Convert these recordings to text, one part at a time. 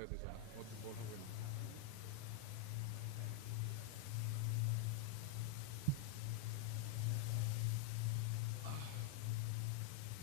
알아야 되잖아. 어디 뭘 하고 있는지.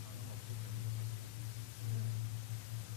나는 없을 텐데.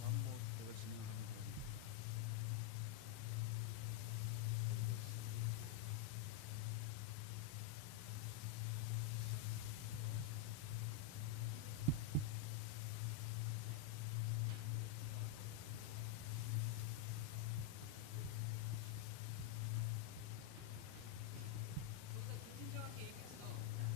난 뭐 내가 진행하는 거니까.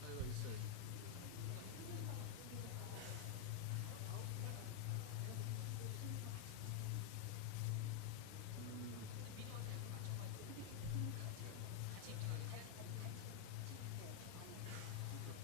사이가 있어야지.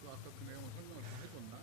그 아까 그 내용을 설명을 다 해줬나?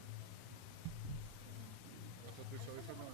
아까 그 저희 설명한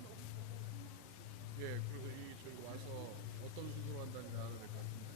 예, 그래서 이 저기 와서 어떤 순서로 한다는 게 알아야 될 것 같은데.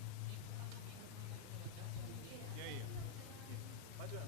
예, 예. 맞아요.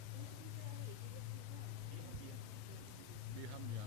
미안, 미안.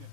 예.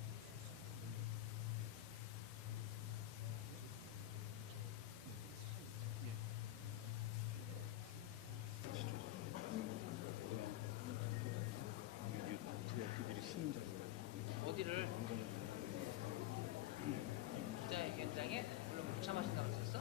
그들이 쉬는 자리가 어디를 기자회견장에 물론 차 마신다고 그랬었어?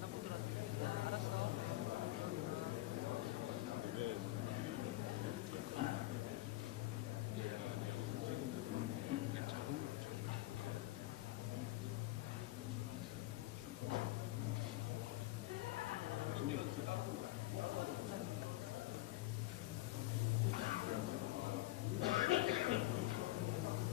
나못 들었는데. 알았어. 왜 그냥 자동으로 쳐.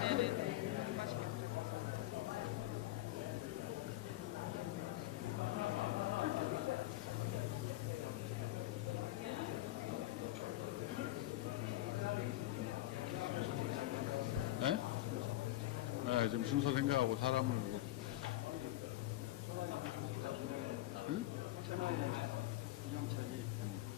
네네네. 맛있게 부탁드립니다. 네? 네, 지금 순서 생각하고 사람을 보고. 응?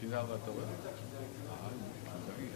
긴장 같다고요? 아, 긴장이.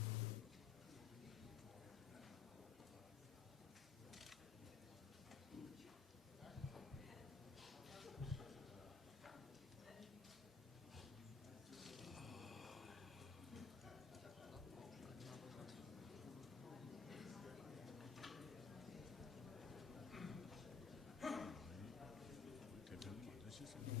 대표님 안 하실 생각도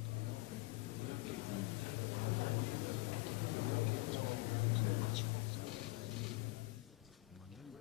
맞네.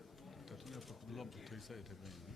대통령 앞에 물론 붙어 있어야 대변인이.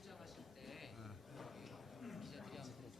입장하실 때 기자들이 안 그렇고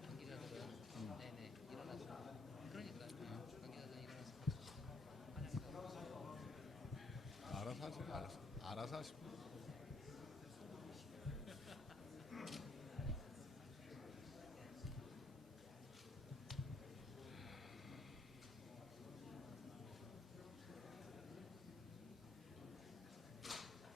관 기자들은 네네 일어나서 그러니까 관 기자들은 일어나서 환영해서 알아서 하세요. 알아서 하시고.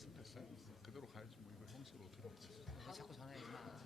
있으면 됐어요. 그대로 가야지 뭐 이거 형식을 어떻게 바꾸겠어. 왜 자꾸 전화해 마.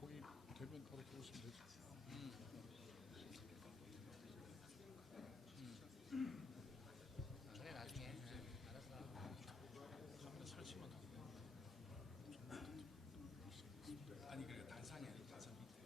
거기 대변 바로 들어오시면 되지. 그래 나중에. 알았어. 카메라 설치만 하고. 아니 그래 단상이 아니고 단상 밑에.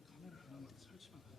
카메라 그냥 설치만 하고.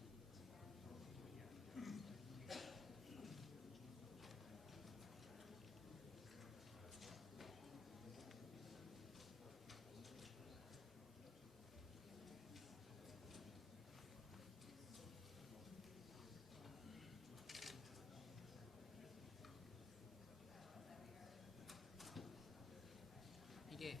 이게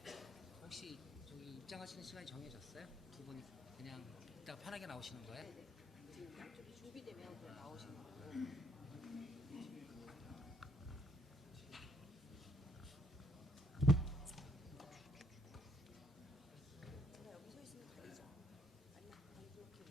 혹시 저기 입장하시는 시간이 정해졌어요? 두 분이 그냥 이따 편하게 나오시는 거예요? 지금 양쪽이 준비되면 그냥 나오시는 거고. 제가 여기 서 있으면 다르죠? 아니면 이렇게.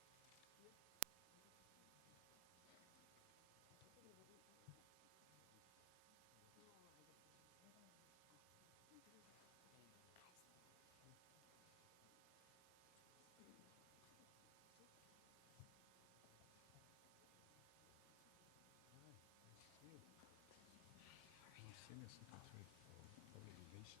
Senior Secretary for Public Relations.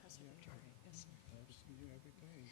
Press secretary. Yes. I've seen you every day.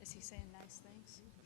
Is he saying nice things? He's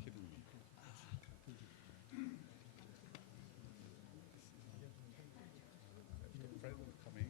kidding me. The president coming.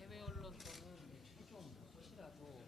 해외 언론서는 최종 혹시라도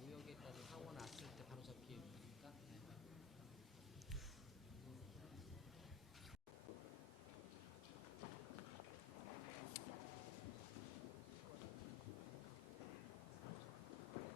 무역에 따른 사고가 났을 때 바로 잡히니까.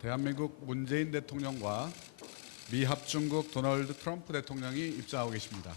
대한민국 문재인 대통령과 미 합중국 도널드 트럼프 대통령이 입장하고 계십니다.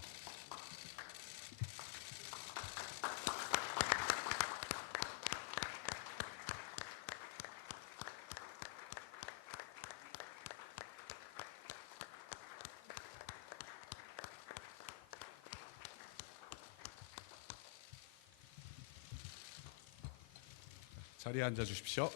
자리에 앉아 주십시오.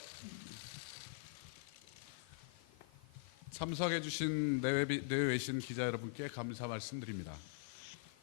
참석해 주신 내외 외신 기자 여러분께 감사 말씀드립니다.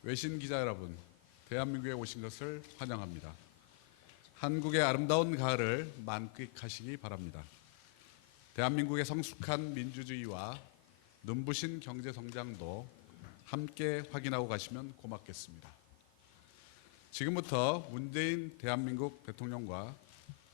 외신 기자 여러분, 대한민국에 오신 것을 환영합니다. 한국의 아름다운 가을을 만끽하시기 바랍니다. 대한민국의 성숙한 민주주의와 눈부신 경제 성장도 함께 확인하고 가시면 고맙겠습니다. 지금부터 문재인 대한민국 대통령과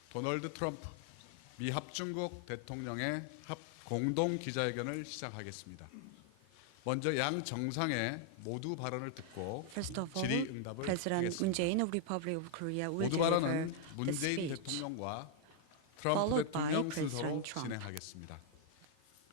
도널드 트럼프 미 합중국 대통령의 공동 기자회견을 시작하겠습니다. 먼저 양 정상의 모두 발언을 듣고 First of all, 질의응답을 President Moon 하겠습니다. Jae-in of Republic of Korea will 모두 deliver 발언은 the 문재인 speech. 대통령과 트럼프 followed by 대통령 President 순서로 Trump. 진행하겠습니다.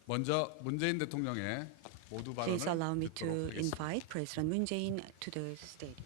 먼저 문재인 대통령의 모두 발언을 Please allow me to 듣도록 하겠습니다. invite President Moon Jae-in to the stage.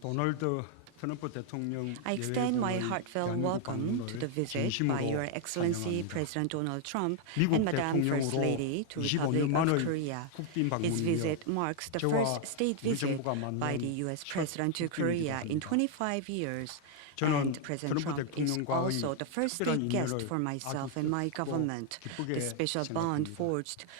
도널드 트럼프 대통령 I extend my 예외분의 heartfelt 대한민국 welcome to the 방문을 visit by Your 진심으로 Excellency 환영합니다. President Donald Trump 미국 and Madam First 대통령으로 Lady to Republic 25년 of 만의 Korea. 국빈 His 방문이며 visit marks the 저와 first state 우리 visit 정부가 by the 만난 U.S. 첫 President to 국빈이기도 Korea in 합니다. 25 years. 저는 And President 트럼프 Trump is 대통령과의 also the first 특별한 state guest 인연을 for myself and my 아주 government. 기쁘게 The special bond 생각합니다. forged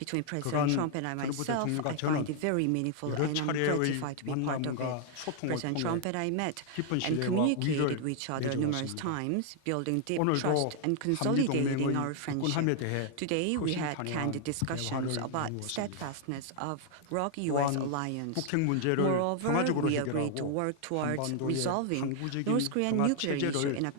between President 그간 Trump and I 트럼프 myself, I 대통령과 find 저는 it very meaningful 여러 and I'm 차례의 gratified to be part of 만남과 it. 소통을 President 통해 Trump and I met 깊은 and 신뢰와 communicated 우위를 with each other numerous 맺어왔습니다. times, building deep 오늘도 trust and consolidating our 한미 동맹의 friendship. 굳건함에 대해 Today we had 허심탄회한 candid discussions 대화를 about 이루었습니다. steadfastness of ROK-US 또한 alliance. 북핵 문제를 Moreover, 평화적으로 we agreed to 해결하고 work towards 한반도의 resolving 항구적인 North Korean 평화 nuclear issue in a 체제를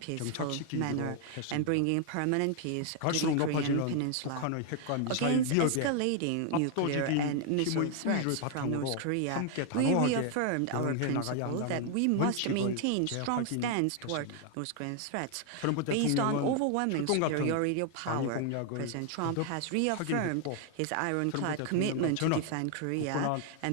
peaceful 정착시키기로 manner 했습니다. and bringing permanent peace to the 갈수록 Korean 높아지는 peninsula. 북한의 핵과 미사일 Against 위협에 escalating nuclear 압도적인 and missile 힘의 threats 우위를 from 바탕으로 North Korea, 함께 we 단호하게 reaffirmed our 대응해 나가야 principle that 한다는 we must 원칙을 maintain strong stance toward 재확인했습니다. North Korean threats. 트럼프 Based on 대통령은 overwhelming 출동 같은 superiority of 방위 power, 공약을 President Trump 거듭 has reaffirmed 확인했고 his ironclad 트럼프 commitment to 대통령과 defend Korea, 굳건한 and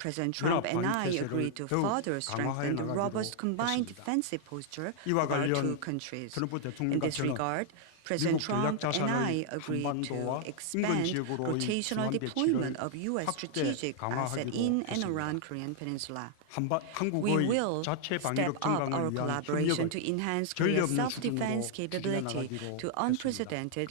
President Trump and I 연합 agreed to 방위 further 태세를 더욱 strengthen the 강화해 robust 나가기로 combined 했습니다. defensive posture 이와 of our two 관련 countries. 트럼프 In 대통령과 this 저는 regard, President 미국 Trump and I 전략자산의 agreed to 한반도와 인근 expand 지역으로의 rotational 중앙 deployment 배치를 of U.S. 확대 strategic asset in 강화하기로 and 했습니다. around Korean Peninsula. We 한국의 will 자체 step 방위력 up our 증강을 위한 collaboration 협력을 to enhance 전례 Korea's 없는 self-defense 수준으로 capability 추진해 to 나가기로 unprecedented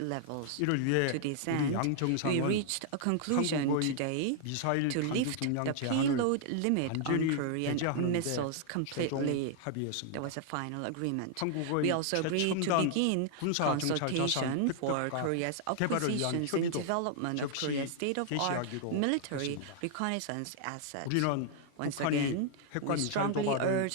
levels. 이를 위해 To this 우리 end, 양 we 정상은 reached a conclusion 한국의 today 미사일 to 탄두 lift 중량 the 제한을 payload limit on 완전히 Korean 해제하는 데 missiles 최종 completely. 합의했습니다. There was a final agreement. 한국의 We also agreed to 최첨단 begin 군사 정찰 consultation 자산 for 획득과 Korea's 개발을 위한 acquisitions and 협의도 development of 즉시 Korea's state-of-art 개시하기로 military 했습니다. reconnaissance assets. 우리는 Once 북한이 again, 핵과 we 미사일 strongly 도발을 urge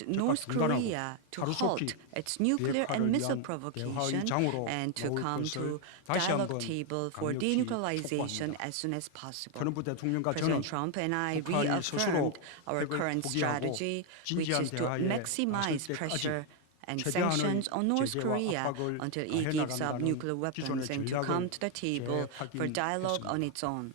즉각 North 중단하고 Korea to 하루속히 halt its nuclear 비핵화를 and missile 위한 provocation 대화의 장으로 and to 모을 come 것을 to 다시 dialogue 한번 table for 강력히 denuclearization 촉구합니다. as soon as possible. 트럼프 대통령과 President 저는 Trump and I 북한이 스스로 reaffirmed our 핵을 current 포기하고 strategy, which 진지한 is to 대화에 maximize 나설 때까지 pressure and 최대한의 sanctions on North 제재와 Korea 압박을 until it 가해 gives up 나간다는 nuclear weapons 기존의 and to 전략을 come to the table for dialogue on 재확인했습니다. its own.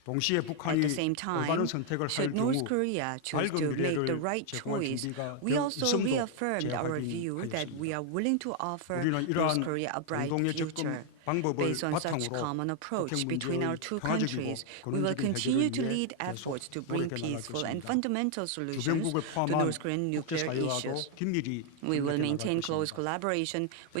동시에 At 북한이 the same time, 올바른 선택을 할 should 경우 North Korea choose 밝은 to make the 미래를 right 제공할 choice, 준비가 we 되어 also 있음도 reaffirmed our view that we are willing to offer 우리는 North 이러한 Korea a bright 공동의 future. 접근 방법을 Based on such 바탕으로 common approach 북핵 between our 문제의 two 평화적이고 countries, we will 근원적인 continue 해결을 to 위해 lead 계속 efforts to bring 노력해 peaceful and 나가겠습니다. fundamental 두 solutions 변국을 to 포함한 North Korean nuclear 국제사회와도 issues. 긴밀히 We will 협력해 maintain close 나가겠습니다. collaboration with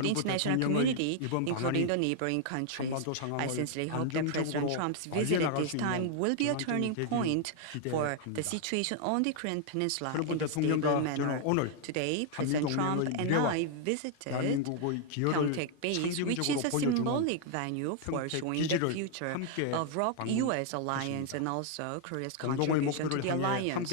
the 트럼프 international 대통령의 community, 이번 including 방한이 the neighboring countries. 한반도 I 상황을 sincerely hope that President 안정적으로 Trump's 관리해 visit at 나갈 this 수 time 있는 will be a 전환적인 turning 계기를 point for the 기대합니다. situation on the Korean Peninsula 트럼프 in a stable 대통령과 manner. 저는 오늘 Today, 한미 President Trump 동맹의 and 미래와 I visited 대한민국의 기여를 Pyeongtaek Base, which is 상징적으로 a 보여주는 symbolic venue for 평택 showing the 기지를 future 함께 of ROK-US alliance 방문했습니다. and also Korea's 공동의 contribution to 목표를 the 향해 alliance.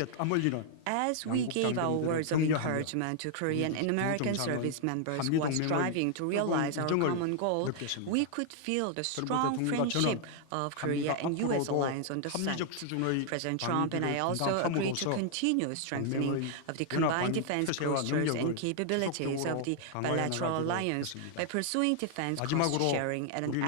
함께 땀 흘리는 As we 양국 gave our 장병들을 words of 격려하며 encouragement to Korean 우리 and 두 American 정상은 service members 한미 who are 동맹의 striving to 뜨거운 realize our 우정을 common goal, 느꼈습니다. we could feel the 트럼프 strong 대통령과 friendship 저는 of Korea 한미가 and U.S. 앞으로도 alliance on the set. 합리적 수준의 President Trump and I 방위비를 also agreed to 분담함으로써 continue strengthening 동맹의 of the 연합 combined 방위 defense 태세와 postures and 능력을 capabilities of the 지속적으로 bilateral 강화해 alliance 나가기로 by 했습니다. pursuing defense cost 마지막으로 sharing at an 우리는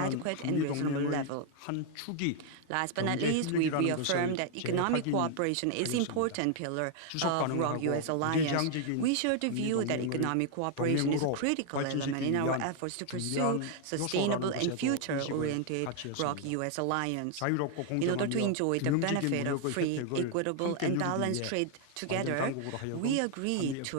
adequate and 한미 reasonable 동맹의 level. 한 축이 Last but not 경제 least, we 협력이라는 reaffirmed that 것을 economic 재확인하였습니다. cooperation is an important pillar 지속 of 가능하고 ROK-US alliance. 미래지향적인 We share the 한미 view that 동맹을 economic cooperation is a 동맹으로 critical element in 발전시키기 our 위한 efforts to pursue 중요한 sustainable 요소라는 and 것에도 future-oriented 인식을 같이 했습니다. ROK-US alliance. 자유롭고 In order to 공정하며 enjoy the 균형적인 benefit of 무역의 free, 혜택을 equitable, 함께 and 누리기 balanced 위해 trade together, 당국으로 하여금 we agreed to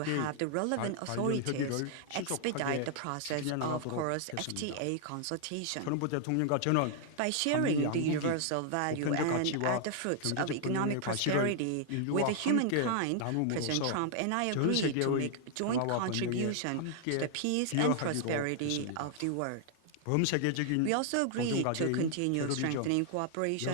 한미 have the relevant FTA authorities 관련 협의를 expedite 신속하게 the process 추진해 of 나가도록 KORU's 했습니다. FTA consultation. 트럼프 대통령과 저는 By sharing the 양국이 universal value 보편적 and 가치와 add the fruits of 경제적 economic 번영의 과실을 prosperity 인류와 with the 함께 humankind, President 나눔으로써 Trump and I 전 agreed to 세계의 make joint 평화와 번영에 contribution to the 함께 peace and 기여하기로 prosperity 했습니다. of the world. 범세계적인 We also agreed to 고정과제인 continue 테러리즘, strengthening cooperation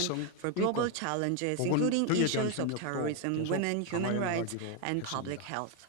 여성, for global 인권, challenges, 보건 including 등에 대한 issues of 협력도 terrorism, 계속 women, human 강화해 rights, 나가기로 and 했습니다. public health.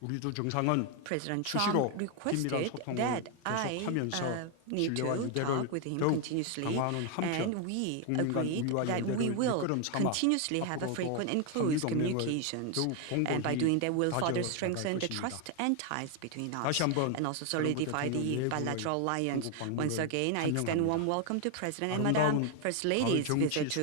우리 두 정상은 President 수시로 Trump 긴밀한 requested 소통을 that I 계속하면서 need 신뢰와 to 유대를 talk with him 더욱 continuously, 강화하는 한편 and we 동맹 간 agreed 우위와 that we 연대를 will 이끌음 삼아 continuously have a 앞으로도 frequent and 한미 close 동맹을 communications. 더욱 And by 공고히 doing that, we'll further 다져나갈 strengthen the 것입니다. trust and ties between us 다시 한번 and also 트럼프 solidify 대통령 the 내부의 bilateral alliance. 한국 Once 방문을 again, I extend warm 환영합니다. welcome to President and 아름다운 Madam First Lady's 가을 visit 정치 to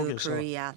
속에서 Korea.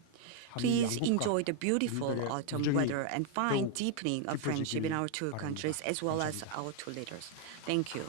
한미 Please 양국과 enjoy the beautiful 우리들의 autumn 우정이 weather and find 더욱 deepening of friendship in 깊어지길 our two 바랍니다. countries as well as 감사합니다. our two leaders. Thank you.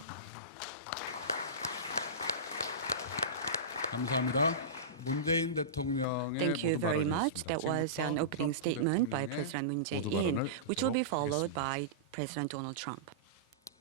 감사합니다. 문재인 대통령의 Thank you 모두 very much. 발언이었습니다. That was an 지금부터 opening 트럼프 statement by 대통령의 President Moon 모두 Jae-in, 발언을 which will be 듣도록 followed 하겠습니다. by President Donald Trump.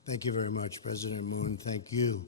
Thank you very much, President Moon. Thank you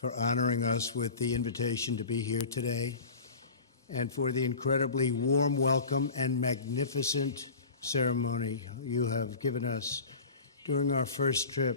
for honoring us with the invitation to be here today and for the incredibly warm welcome and magnificent ceremony you have given us during our first trip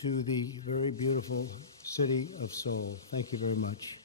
to the very beautiful city of Seoul. Thank you very much.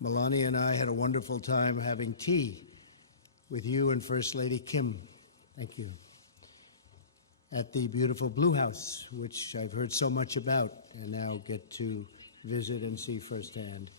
Melania and I had a wonderful time having tea with you and First Lady Kim. Thank you. At the beautiful Blue House, which I've heard so much about and now get to visit and see firsthand.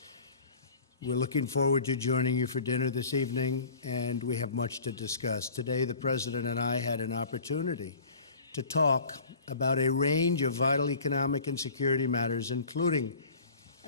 We're looking forward to joining you for dinner this evening, and we have much to discuss. Today, the President and I had an opportunity to talk about a range of vital economic and security matters, including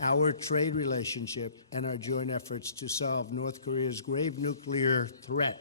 our trade relationship and our joint efforts to solve North Korea's grave nuclear threat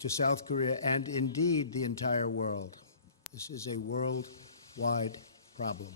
to South Korea and indeed the entire world. This is a worldwide problem.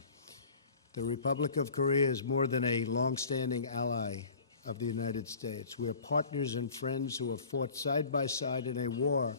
The Republic of Korea is more than a long-standing ally of the United States. We are partners and friends who have fought side by side in a war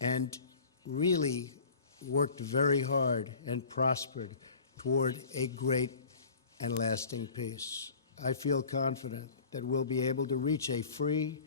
and really worked very hard and prospered toward a great and lasting peace. I feel confident that we'll be able to reach a free,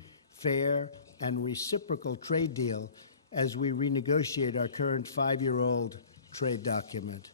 fair, and reciprocal trade deal as we renegotiate our current 5-year-old trade document.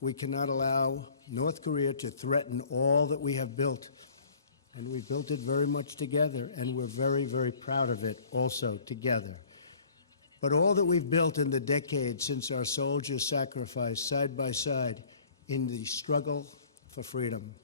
We cannot allow North Korea to threaten all that we have built, and we built it very much together, and we're very, very proud of it also together. But all that we've built in the decades since our soldiers sacrificed side by side in the struggle for freedom,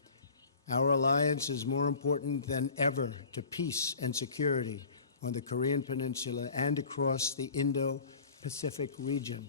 our alliance is more important than ever to peace and security on the Korean Peninsula and across the Indo-Pacific region.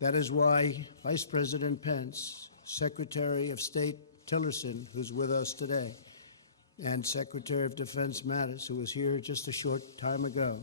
That is why Vice President Pence, Secretary of State Tillerson, who's with us today, and Secretary of Defense Mattis, who was here just a short time ago,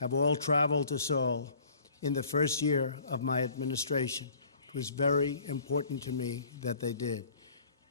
have all traveled to Seoul in the first year of my administration. It was very important to me that they did.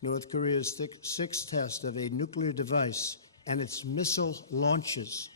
North Korea's sixth test of a nuclear device and its missile launches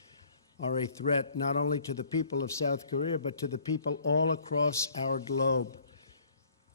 are a threat not only to the people of South Korea, but to the people all across our globe.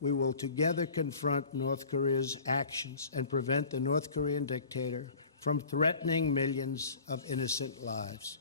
We will together confront North Korea's actions and prevent the North Korean dictator from threatening millions of innocent lives.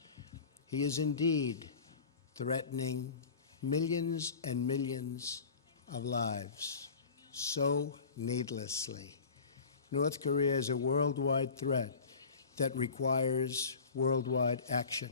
He is indeed threatening millions and millions of lives so needlessly. North Korea is a worldwide threat that requires worldwide action.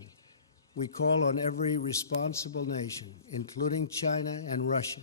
We call on every responsible nation, including China and Russia,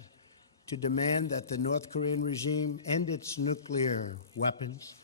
to demand that the North Korean regime end its nuclear weapons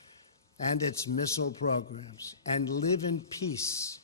and its missile programs and live in peace.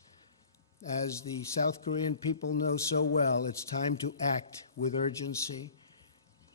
As the South Korean people know so well, it's time to act with urgency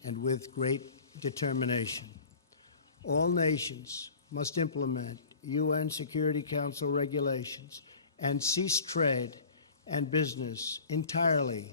and with great determination. All nations must implement UN Security Council regulations and cease trade and business entirely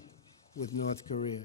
with North Korea.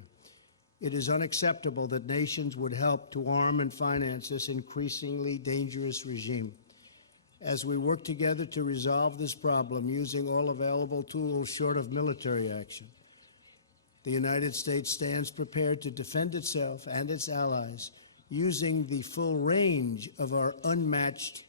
It is unacceptable that nations would help to arm and finance this increasingly dangerous regime. As we work together to resolve this problem using all available tools short of military action, the United States stands prepared to defend itself and its allies using the full range of our unmatched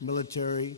military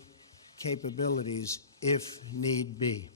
capabilities if need be.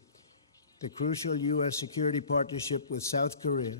The crucial U.S. security partnership with South Korea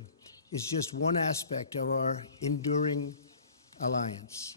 is just one aspect of our enduring alliance.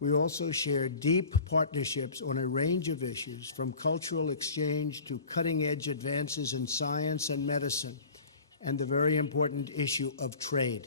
We also share deep partnerships on a range of issues, from cultural exchange to cutting-edge advances in science and medicine, and the very important issue of trade.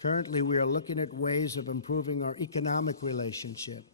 Currently, we are looking at ways of improving our economic relationship.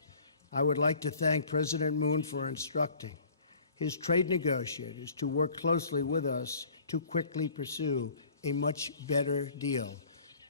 I would like to thank President Moon for instructing his trade negotiators to work closely with us to quickly pursue a much better deal,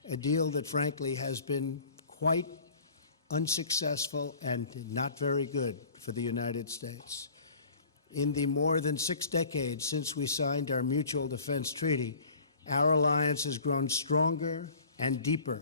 a deal that frankly has been quite unsuccessful and not very good for the United States. In the more than 6 decades since we signed our mutual defense treaty, our alliance has grown stronger and deeper.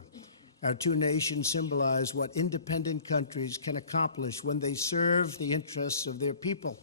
Our two nations symbolize what independent countries can accomplish when they serve the interests of their people,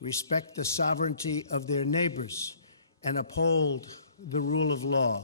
respect the sovereignty of their neighbors, and uphold the rule of law.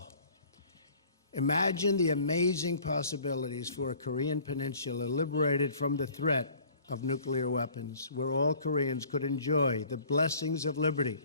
Imagine the amazing possibilities for a Korean peninsula liberated from the threat of nuclear weapons, where all Koreans could enjoy the blessings of liberty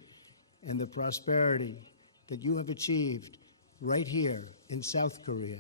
and the prosperity that you have achieved right here in South Korea.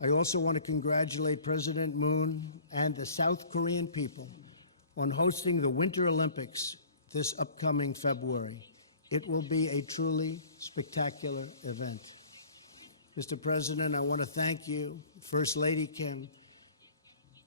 I also want to congratulate President Moon and the South Korean people on hosting the Winter Olympics this upcoming February. It will be a truly spectacular event. Mr. President, I want to thank you, First Lady Kim,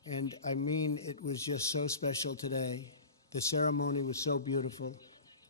and I mean it was just so special today. The ceremony was so beautiful.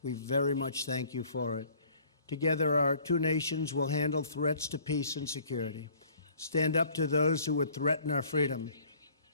We very much thank you for it. Together, our two nations will handle threats to peace and security, stand up to those who would threaten our freedom,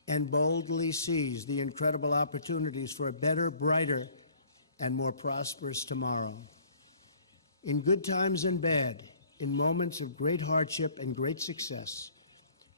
and boldly seize the incredible opportunities for a better, brighter, and more prosperous tomorrow. In good times and bad, in moments of great hardship and great success,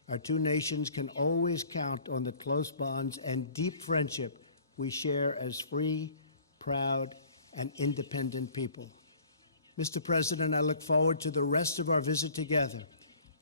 our two nations can always count on the close bonds and deep friendship we share as free, proud, and independent people. Mr. President, I look forward to the rest of our visit together,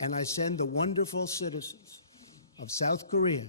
and I send the wonderful citizens of South Korea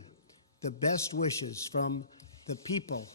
the best wishes from the people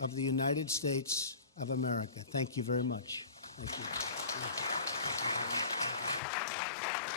of the United States of America. Thank you very much. Thank you.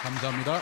감사합니다.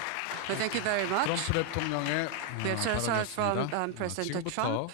Well, thank you very much. 트럼프 대통령의 We have just heard from 발언이었습니다. President 지금부터 Trump.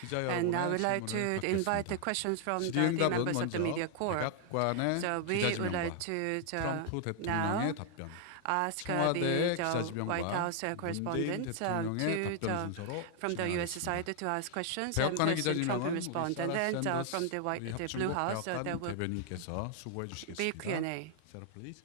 기자 And I 여러분의 would like to 질문을 invite the 받겠습니다. questions from the 질의응답은 members of the 먼저 media corps. 백악관의 So we would like 기자지명과 to 트럼프 now 대통령의 답변, ask 청와대의 the White House 기자지명과 문재인 correspondent 대통령의 답변 순서로 from the U.S. 진행하겠습니다. side to ask questions, and 백악관의 President Trump will 기자지명은 우리 respond. And 사라 then 샌더스 from the 우리 Blue 합중국 House, there 백악관 will 대변인께서 수고해 be 주시겠습니다. Q&A. Sarah, please.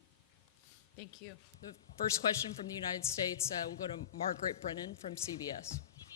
Thank you. The first question from the United States will go to Margaret Brennan from CBS. Thank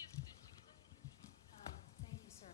you, sir.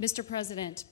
Mr. President,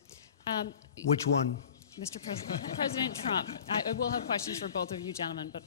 Which one? Mr. President, President Trump, I will have questions for both of you gentlemen, but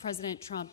President Trump,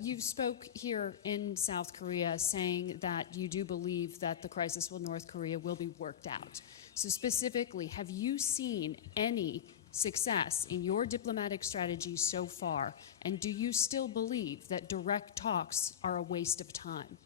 you spoke here in South Korea saying that you do believe that the crisis with North Korea will be worked out. So specifically, have you seen any success in your diplomatic strategy so far, and do you still believe that direct talks are a waste of time?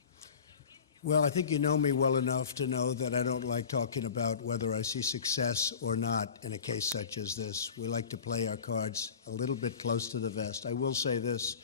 Well, I think you know me well enough to know that I don't like talking about whether I see success or not in a case such as this. We like to play our cards a little bit close to the vest. I will say this.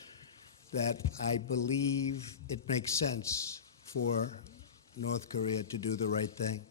that I believe it makes sense for North Korea to do the right thing,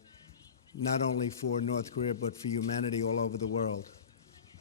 not only for North Korea, but for humanity all over the world.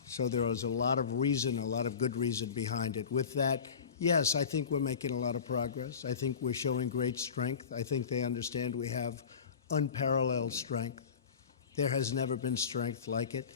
So there is a lot of reason, a lot of good reason behind it. With that, yes, I think we're making a lot of progress. I think we're showing great strength. I think they understand we have unparalleled strength. There has never been strength like it.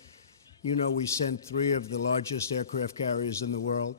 You know, we sent 3 of the largest aircraft carriers in the world,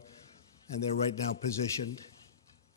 and they're right now positioned.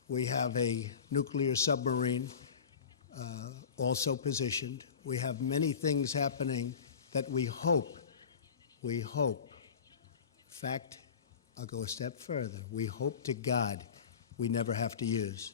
We have a nuclear submarine also positioned. We have many things happening that we hope, in fact, I'll go a step further. We hope to God we never have to use.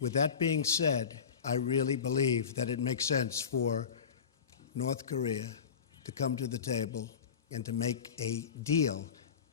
With that being said, I really believe that it makes sense for North Korea to come to the table and to make a deal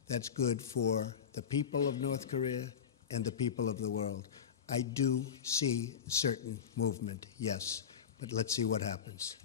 that's good for the people of North Korea and the people of the world. I do see certain movement, yes, but let's see what happens.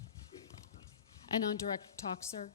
And on direct talk, sir?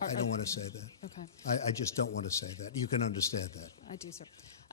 I don't want to say that. Okay. I just don't want to say that. You can understand that. I do, sir.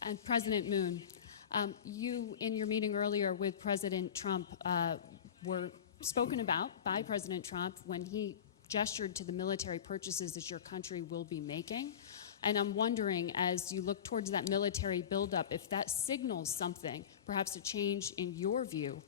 And President Moon, you, in your meeting earlier with President Trump, were spoken about by President Trump when he gestured to the military purchases that your country will be making. And I'm wondering, as you look towards that military buildup, if that signals something, perhaps a change in your view,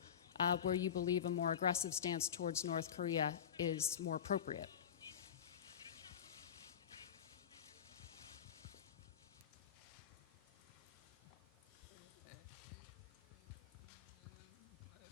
where you believe a more aggressive stance towards North Korea is more appropriate.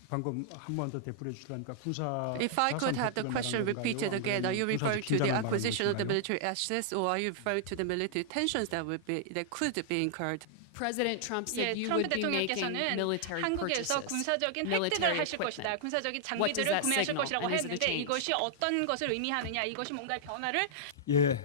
방금 한 번 더 되풀이해 주시려니까 군사 If I could 자산 have the 획득을 question 말하는 repeated 건가요? again, are you 아니면 referring 군사적 to the 긴장을 말하는 acquisition of the 것인가요? military assets, or are you referring to the military tensions that could be incurred? President Trump 예, said you 트럼프 would be making 대통령께서는 military 한국에서 purchases, 군사적인 획득을 military 하실 것이다. equipment. 군사적인 What does 장비들을 that 구매하실 signal? 것이라고 And is it a 했는데 change? 이것이 어떤 것을 의미하느냐, 이것이 뭔가 변화를 예.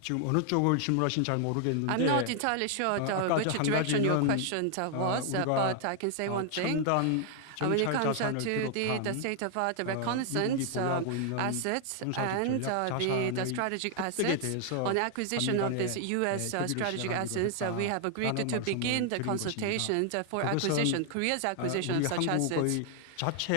지금 어느 쪽을 질문하신지 잘 모르겠는데 I'm not entirely sure 아까 which 한 direction your 가지는 question was, 우리가 but I can say one thing. 첨단 When it 정찰 comes 자산을 to the 비롯한 state-of-art 미국이 reconnaissance 보유하고 있는 assets 군사적 and 전략 the 자산의 strategic 획득에 assets, 대해서 on acquisition of 한미 this 간에 U.S. 협의를 strategic 시작하기로 assets, we have agreed 했다라는 to begin the 말씀을 드린 consultations 것입니다. for 그것은 acquisition, Korea's acquisition 우리 of such assets. 한국의 자체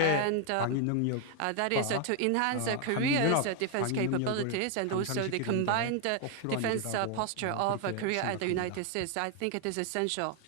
And 방위 능력 that is to enhance Korea's defense capabilities and also the combined defense posture of Korea and the United States. I think it is essential.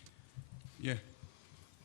예,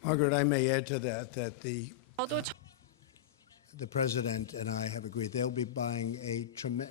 Margaret, I may add to that 저도 the president and I have agreed they'll be buying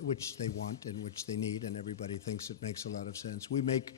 which they want and which they need, and everybody thinks it makes a lot of sense. We make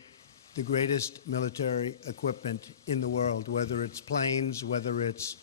the greatest military equipment in the world, whether it's planes, whether it's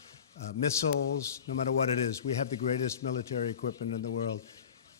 missiles, no matter what it is. We have the greatest military equipment in the world.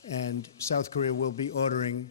And South Korea will be ordering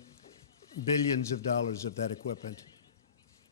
billions of dollars of that equipment,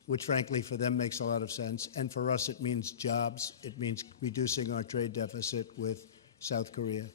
which frankly for them makes a lot of sense. And for us, it means jobs. It means reducing our trade deficit with South Korea.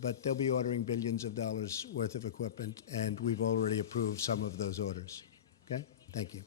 But they'll be ordering billions of dollars worth of equipment, and we've already approved some of those orders. Okay? Thank you.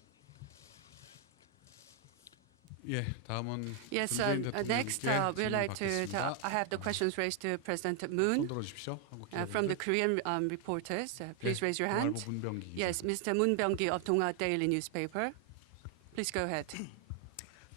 예, 다음은 Yes, 문재인 next 대통령께 we'd like to 질문 I have the questions raised to President 손 Moon 들어주십시오. 한국 from the 기자분들. Korean reporters. Please 예, raise your 동아일보 hand. 문병기 기자. Yes, Mr. Moon Byung-gi of Donghwa Daily Newspaper. Please go ahead.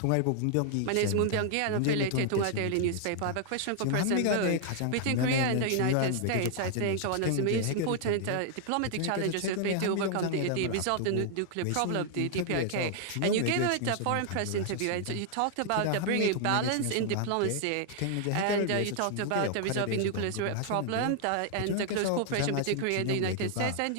동아일보 문병기 My name is Moon 기자입니다. Byung-gi and I'm 문재인 affiliated 대통령께 Donghwa Daily 질문드리겠습니다. Newspaper. I have a question for 지금 President 한미 간의 Moon. 가장 Between 당면에 Korea and 있는 the 중요한 United 외교적 States, I 과제는 think one of the 북핵 most 문제 important 해결일 diplomatic 텐데 challenges will be 최근에 to overcome the 한미 resolve the 정상회담을 nuclear 앞두고 problem, the DPRK. 외신 And you 인터뷰에서 gave 중요한 it a 외교의 foreign 중요성을 press interview, and 강조를 you talked 하셨습니다. about 특히나 bringing 한미 동맹의 balance in 중요성과 함께 diplomacy. 북핵 문제 And 해결을 you 위해서 talked 중국의 about the 역할에 resolving 대해서 nuclear 언급을 problem 하셨는데요. and the close 대통령께서 cooperation between 구상하신 Korea and the 균형 United States. 외교가 And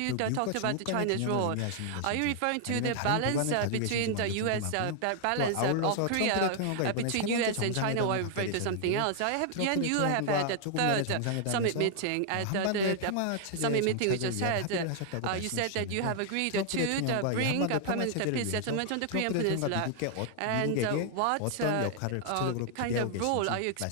you 미국과 talked about the 중국 간의 China's 균형을 role. 의미하시는 Are you 것인지 referring to 아니면 the 다른 balance 기관을 가지고 between 계신지 the U.S. 궁금하고요. balance 또 of 아울러서 트럼프 Korea 대통령과 이번에 between 세 번째 U.S. and China, or 정상회담을 referring 갖게 to something 되셨는데요. else? 트럼프 You have had 대통령과 a 조금 전에 third summit 정상회담에서 meeting at 한반도의 the 평화 체제 summit meeting we just 정착을 위한 had. 합의를 하셨다고 You said that you have agreed 트럼프 to 대통령과 이 bring 한반도 a 평화 permanent 체제를 peace 위해서 settlement on the Korean 트럼프 대통령과 Peninsula. And 미국에게 what 어떤 역할을 구체적으로 kind 기대하고 of role are you 계신지 말씀 좀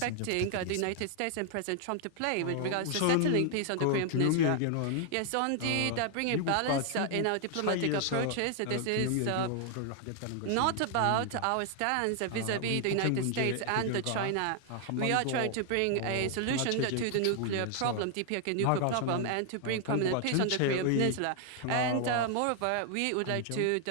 expecting the 부탁드리겠습니다. United States and President Trump to play with regards to 우선 settling peace on the 그 Korean 균형 Peninsula? 얘기는 Yes, on the bringing 미국과 balance in our 중국 diplomatic 사이에서 approaches, this is 균형 외교를 하겠다는 것입니다. not about our stance stance vis-à-vis the United States and China. We are trying to bring a solution to the nuclear problem, DPRK nuclear problem, and to bring permanent peace on the Korean Peninsula. And moreover, we would like to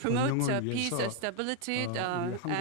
promote peace, stability,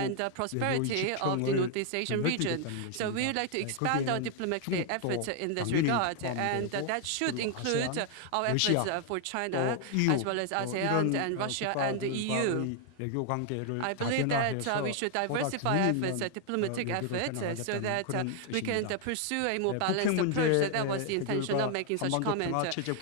and prosperity of the Northeast Asian region. So we would like to expand our diplomatic efforts in this regard, and that should include our efforts for China, as well as ASEAN and Russia and the EU. I believe that we should diversify efforts, diplomatic efforts, so that we can pursue a more balanced approach. That was the intention of making such comment.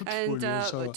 And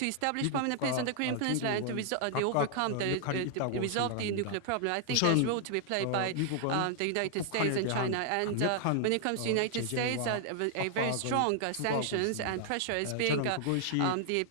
to establish permanent peace on the Korean Peninsula and to resolve the nuclear problem, I think there's a role to be played by the United States and China. And when it comes to the United States, a very strong sanctions and pressure is being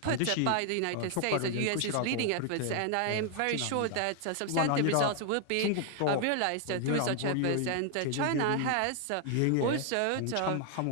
put by the United States. The U.S. is leading efforts, and I am very sure that substantive results will be realized through such efforts. And China has also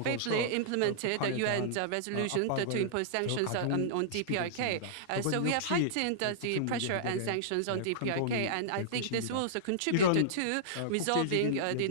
faithfully implemented the UN resolution to impose sanctions on DPRK. So we have heightened the pressure and sanctions on DPRK, and I think this will also contribute to resolving the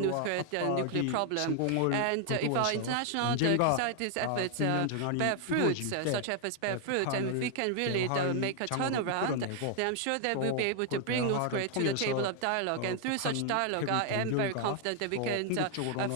nuclear problem. And if our international society's efforts bear fruits, such efforts bear fruit, and if we can really make a turnaround, then I'm sure that we'll be able to bring North Korea to the table of dialogue. And through such dialogue, I am very confident that we can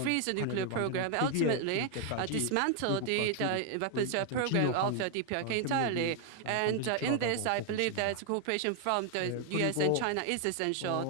freeze the nuclear program, ultimately dismantle the weapons program of the DPRK entirely. And in this, I believe that cooperation from the U.S. and China is essential.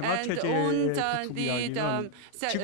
And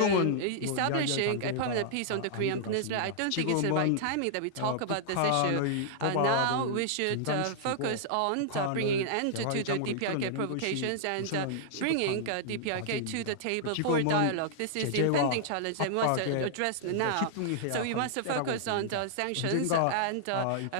on establishing a permanent peace on the Korean Peninsula, I don't think it's the right timing that we talk about this issue. Now we should focus on bringing an end to the DPRK provocations and bringing DPRK to the table for dialogue. This is the impending challenge that we must address now. So we must focus on the sanctions and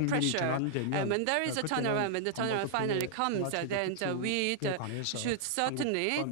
pressure. And when there is a turnaround, when the turnaround finally comes, then we should certainly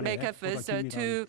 make efforts to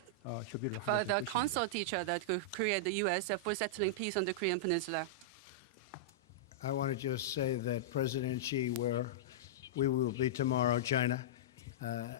further consult each other to create the U.S. for settling peace on the Korean Peninsula. I want to just say that President Xi, where we will be tomorrow, China,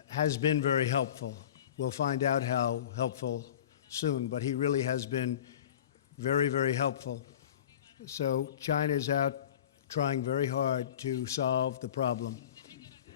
has been very helpful. We'll find out how helpful soon, but he really has been very, very helpful. So China is out trying very hard to solve the problem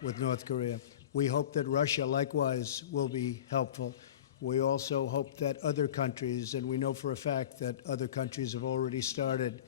with North Korea. We hope that Russia likewise will be helpful. We also hope that other countries, and we know for a fact that other countries have already started,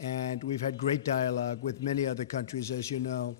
and we've had great dialogue with many other countries, as you know,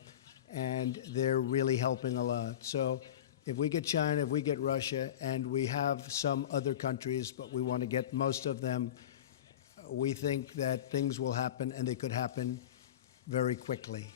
and they're really helping a lot. So if we get China, if we get Russia, and we have some other countries, but we want to get most of them, we think that things will happen, and they could happen very quickly.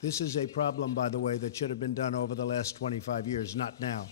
This is a problem, by the way, that should have been done over the last 25 years, not now.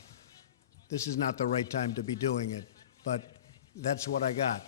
This is not the right time to be doing it, but that's what I got.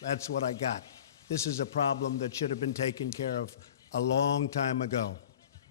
That's what I got. This is a problem that should have been taken care of a long time ago.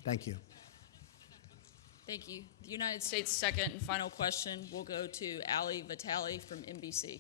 Thank you. Thank you. The United States' second and final question will go to Ali Vitali from NBC.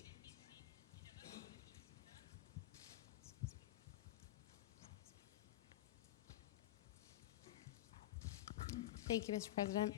Thank you, Mr. President.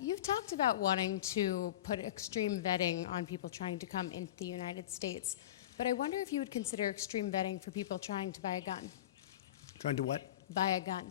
You've talked about wanting to put extreme vetting on people trying to come into the United States, but I wonder if you would consider extreme vetting for people trying to buy a gun. Trying to what? Buy a gun.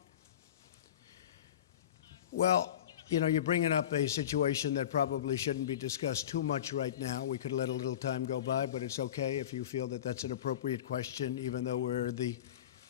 Well, you know, you're bringing up a situation that probably shouldn't be discussed too much right now. We could let a little time go by, but it's okay if you feel that that's an appropriate question, even though we're the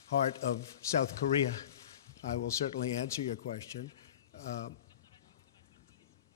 heart of South Korea. I will certainly answer your question.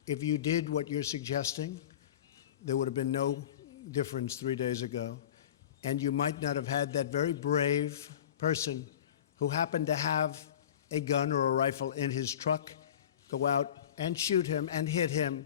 If you did what you're suggesting, there would have been no difference 3 days ago, and you might not have had that very brave person who happened to have a gun or a rifle in his truck go out and shoot him and hit him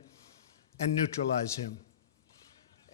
and neutralize him.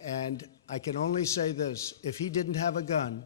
And I can only say this, if he didn't have a gun,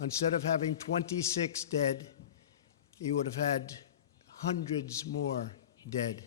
instead of having 26 dead, he would have had hundreds more dead.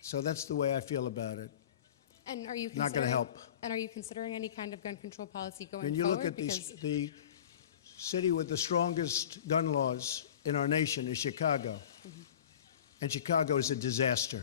So that's the way I feel about it. And are you Not going to help. And are you considering any kind of gun control policy going When you forward? look at the city with the strongest gun laws in our nation is Chicago. And Chicago is a disaster.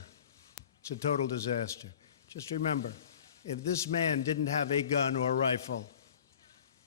It's a total disaster. Just remember, if this man didn't have a gun or a rifle,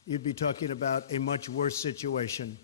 you'd be talking about a much worse situation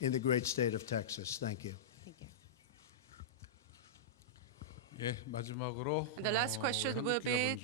in the great state of Texas. Thank you. Thank you. 예, 마지막으로 The last question will be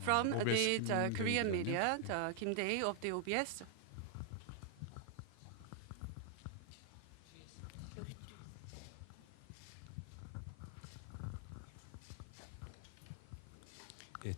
from the Korean media, Kim Dae of the OBS.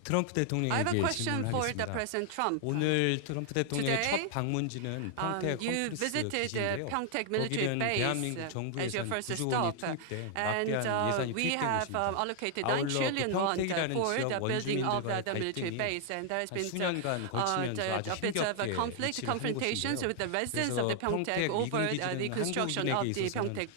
트럼프 I have a 대통령에게 question for the 질문하겠습니다. President Trump. 오늘 트럼프 대통령의 Today, 첫 방문지는 평택 you 험프리스 visited the 기지인데요. Pyeongtaek military 거기는 base 대한민국 as 정부에서 your first 9조 원이 stop, 투입돼 and 막대한 예산이 we 투입된 have 곳입니다. allocated 9 아울러 그 trillion won 평택이라는 for 지역 the building of 원주민들과의 the military 갈등이 base, and there has been 수년간 걸치면서 아주 a bit of a 힘겹게 conflict, 위치를 한 confrontations 곳인데요. with the residents of the 그래서 Pyeongtaek 평택 over 미군 the 기지는 construction of 한국인에게 the 있어서는 Pyeongtaek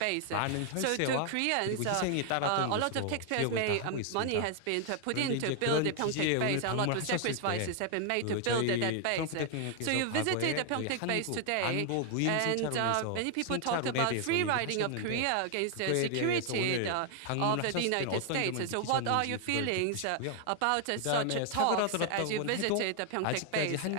base. 많은 So to 혈세와 Koreans, 그리고 희생이 따랐던 a lot of 것으로 taxpayers' 기억을 다 하고 money 있습니다. has been put in 그런데 to 이제 build the 그런 기지에 Pyeongtaek 오늘 base, and a lot of 방문하셨을 sacrifices have been made to 때 build 저희 that base. 트럼프 대통령께서 So you visited the 과거에 Pyeongtaek base 한국 today, 안보 무임 and 승차론에서 many people talked 승차론에 about 대해서 free riding of 얘기하셨는데 Korea against the 그거에 대해서 security 오늘 of 방문하셨을 the 때는 United 어떤 점을 States. So what are your 느끼셨는지 그걸 듣고 feelings 싶고요. about such 그다음에 talks as you 사그라들었다고는 visited the 해도 Pyeongtaek 아직까지 base? And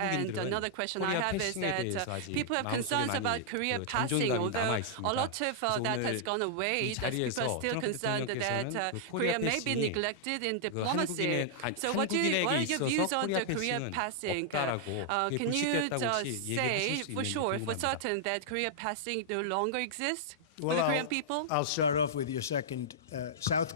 한국인들은 another question I 코리아 have is 패싱에 that 대해서 아직 people have 마음속에 concerns 많이 about Korea 그 passing, 잔존감이 although 남아 a 있습니다. lot of that 그래서 has 오늘 gone away. 이 That people are 자리에서 still 트럼프 concerned that 대통령께서는 그 Korea 코리아 may be 패싱이 neglected in 그 diplomacy. So what are 한국인에게 your 있어서 views on 코리아 the Korea 패싱은 passing? 없다라고 그게 Can you 불식됐다고 혹시 say 얘기하실 수 for 있는지 sure, for 궁금합니다. certain, that Korea passing no longer exists for Well, the Korean people? I'll start off with your second. South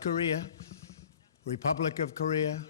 Korea, Republic of Korea,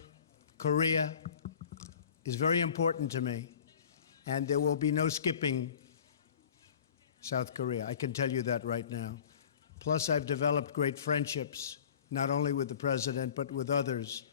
Korea is very important to me, and there will be no skipping South Korea. I can tell you that right now. Plus, I've developed great friendships, not only with the president, but with others,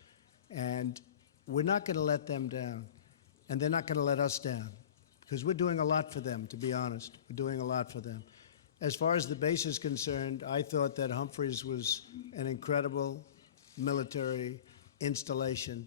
and we're not going to let them down, and they're not going to let us down, because we're doing a lot for them, to be honest. We're doing a lot for them. As far as the base is concerned, I thought that Humphreys was an incredible military installation.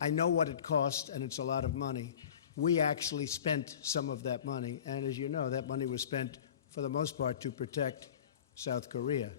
I know what it cost, and it's a lot of money. We actually spent some of that money, and as you know, that money was spent, for the most part, to protect South Korea,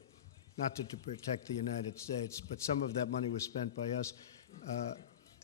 not to protect the United States, but some of that money was spent by us.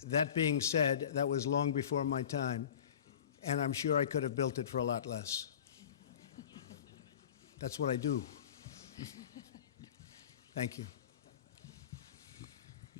That being said, that was long before my time, and I'm sure I could have built it for a lot less. That's what I do. Thank you.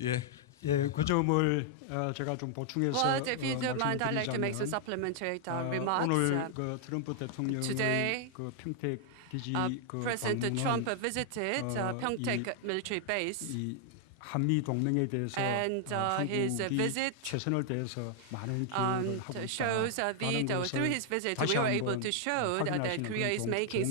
예, 예, 그 점을 제가 좀 보충해서 Well, if you don't mind, I'd like to make some 말씀드리자면 supplementary remarks. 오늘 그 트럼프 대통령의 Today, 그 평택 기지 그 President Trump 방문은 visited Pyeongtaek military base. 이 한미 동맹에 대해서 And his 한국이 visit 최선을 다해서 많은 기여를 하고 shows 있다라는 through his visit 것을 다시 we were able 한번 to show that 확인하시는 Korea is 그런 making 좋은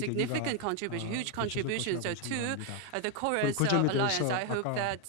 significant 계기가 contributions, huge 되셨을 contributions 것이라고 to 생각합니다. the Chorus 그 점에 alliance. 대해서 I hope 아까 that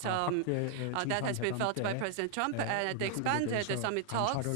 that has been felt by President Trump, and at the expanded summit talks,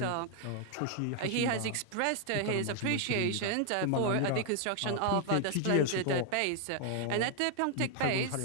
he has expressed his appreciation for the construction of the splendid base. And at the Pyeongtaek base,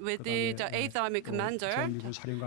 with the 8th Army Commander,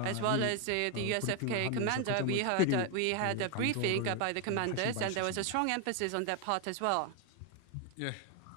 as well as the USFK commander, we had a briefing by the commanders, and there was a strong emphasis on that part as well. 예,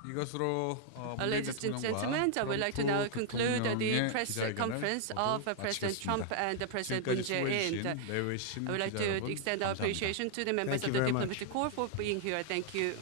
이것으로 Ladies and gentlemen, I would like to now conclude the press conference of President Trump and President Moon Jae-in. I would like to extend our appreciation to the members of the diplomatic corps for being here. Thank you.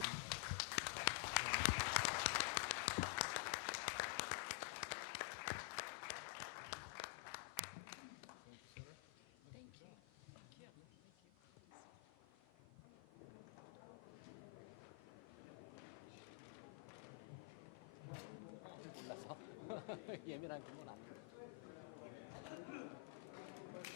예민한 그건 아니에요.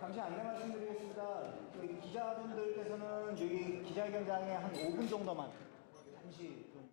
잠시 안내 말씀드리겠습니다. 저희 기자분들께서는 저희 기자회견장에 한 5분 정도만 잠시 좀.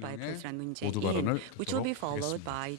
by President Moon 모두 Jae-in, 발언을 which will be 듣도록 followed 하겠습니다. by